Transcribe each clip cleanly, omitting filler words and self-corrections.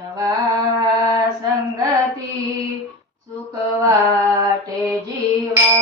वैष्णवा संगती सुख वाटे जीवा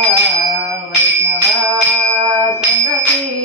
वैष्णवा संगती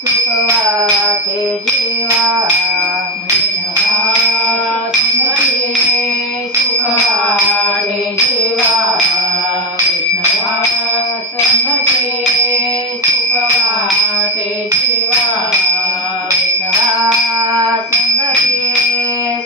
सुख वाटे जीवा वैष्णवा संगती सुख वाटे जीवा वैष्णवा संगती सुख वाटे जीवा वैष्णवा संगती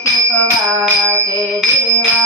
सुख वाटे जीवा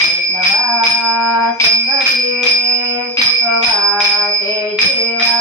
वैष्णवा संगती सुख वाटे जीवा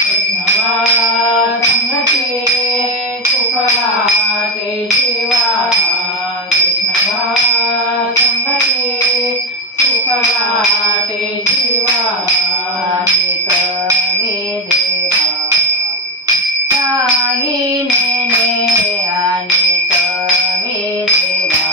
वैष्णवा संगती सुख वाटे जीवा वैष्णवा संगती सुख वाटे जीवा अनेक मी देवा काही नेने अनेक मी देवा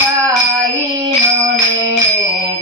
काही नोने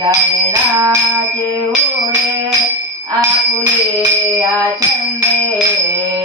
गायनाचे उडे आपुले आछंदे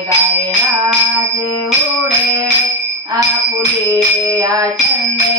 गायनाचे उडे आपुले आछंदे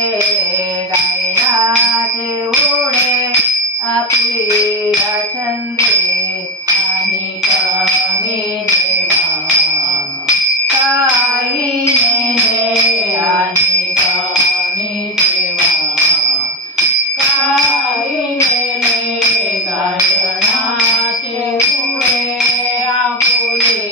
गायनाचे उडे आपुले आछंदे अनेक मी देवा काही नेने अनेक मी देवा काही नेने गायनाचे उडे आपुले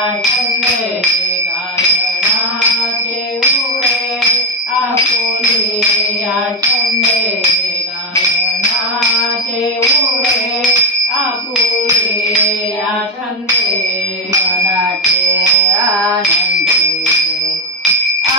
आछंदे गायनाचे उडे आपुले आछंदे गायनाचे उडे आपुले आछंदे मनाचे आनंदे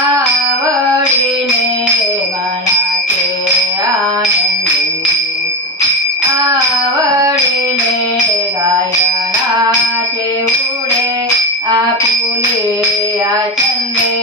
आवडीने मनाचे आनंदे आवडीने गायनाचे उडे आपुले आछंदे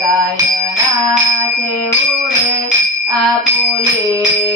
गायनाचे उडे आपुले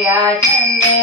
आछंदे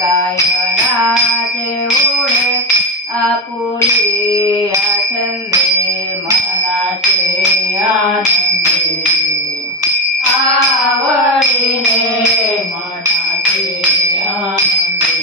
गायनाचे उडे आपुले आछंदे मनाचे आनंदे आवडीने मनाचे आनंदे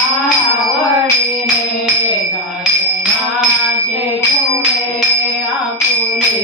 आवडीने गायनाचे उडे आपुले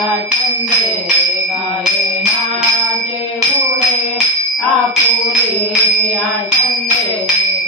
आछंदे गायनाचे उडे आपुले आछंदे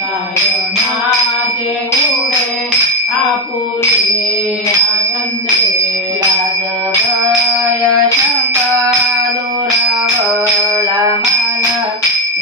गायनाचे उडे आपुले आछंदे लाज भय शंका दुरावला मान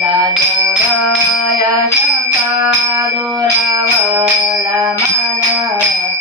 लाज भय शंका दुरावला मान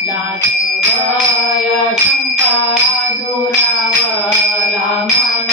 लाज भय शंका दुरावला मान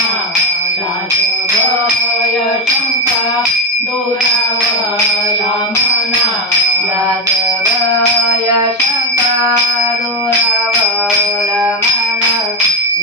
लाज भय शंका दुरावला मान लाज भय शंका दुरावला मान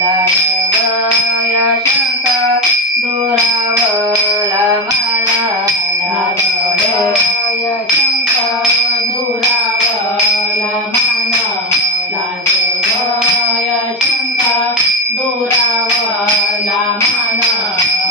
लाज भय शंका दुरावला मान लाज भय शंका दुरावला मान लाज भय शंका दुरावला मान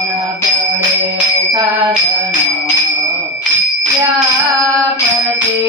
नगडे साधन या परते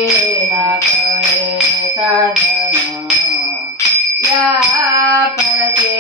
नाकडे साधन या परते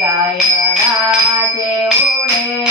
गायनाचे उडे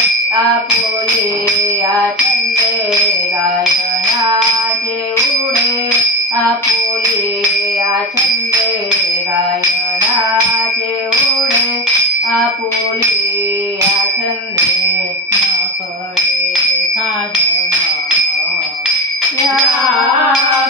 आपुले आछंदे गायनाचे उडे आपुले आछंदे गायनाचे उडे आपुले आछंदे नाकडे साधन या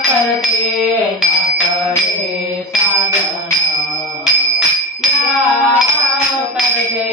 परते नाकडे साधन या परते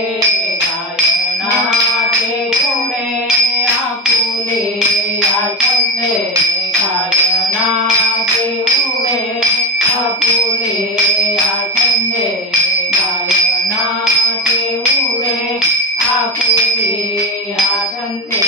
गायनाचे उडे आपुले आछंदे गायनाचे उडे आपुले आछंदे गायनाचे उडे आपुले आछंदे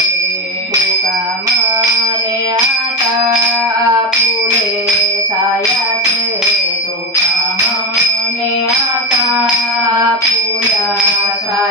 तुका मने आता आपुले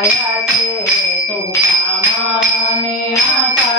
सायासे तुका म्हणे आता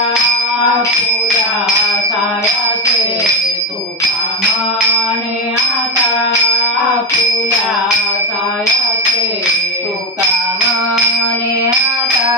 आपुल्या सायासे तुका म्हणे आता आपुल्या सायासे तुका म्हणे आता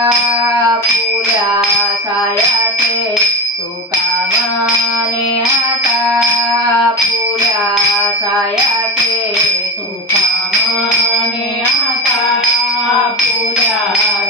आपुल्या सायासे तुका म्हणे आता आपुल्या सायासे तुका म्हणे आता आपुल्या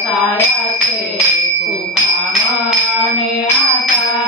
सायासे तुका म्हणे आता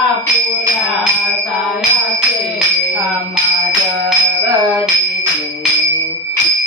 आपुल्या सायासे आम्हा जगदीशे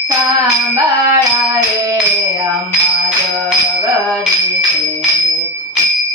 सांभाळा रे आम्हा जगदीशे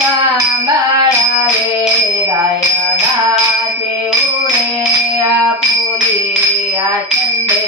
सांभाळा रे गायनाचे उडे आपुलिया छंदे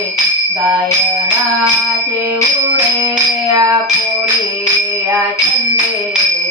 गायनाचे उडे आपुलिया छंदे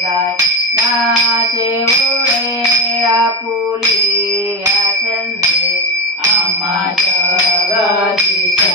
गायनाचे उडे आपुलिया छंदे आम्हा जगदीशे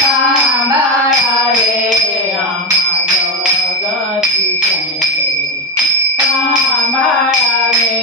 सांभाळा रे आम्हा जगदीशे सांभाळा रे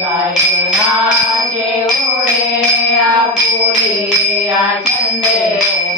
गायनाचे उडे आपुलिया छंदे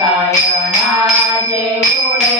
गायनाचे उडे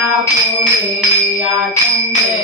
आपुलिया छंदे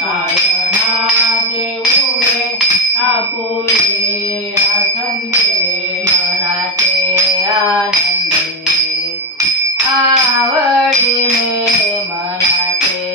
गायनाचे उडे आपुलिया छंदे मनाचे आनंदे आवडीने मनाचे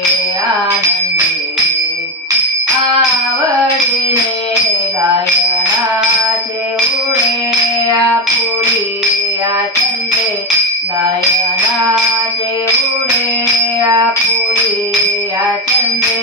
आनंदे आवडीने गायनाचे उडे आपुलिया छंदे गायनाचे उडे आपुलिया छंदे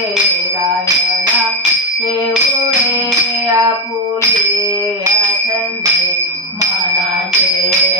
गायनाचे उडे आपुलिया छंदे मनाचे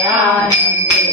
आनंदे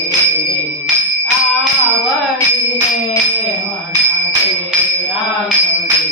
आवडीने मनाचे आनंदे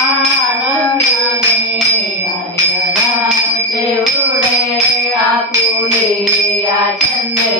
आनंदाने गायनाचे उडे आपुलिया छंदे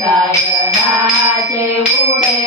गायनाचे उडे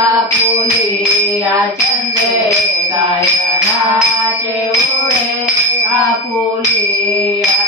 आपुलिया छंदे गायनाचे उडे आपुलिया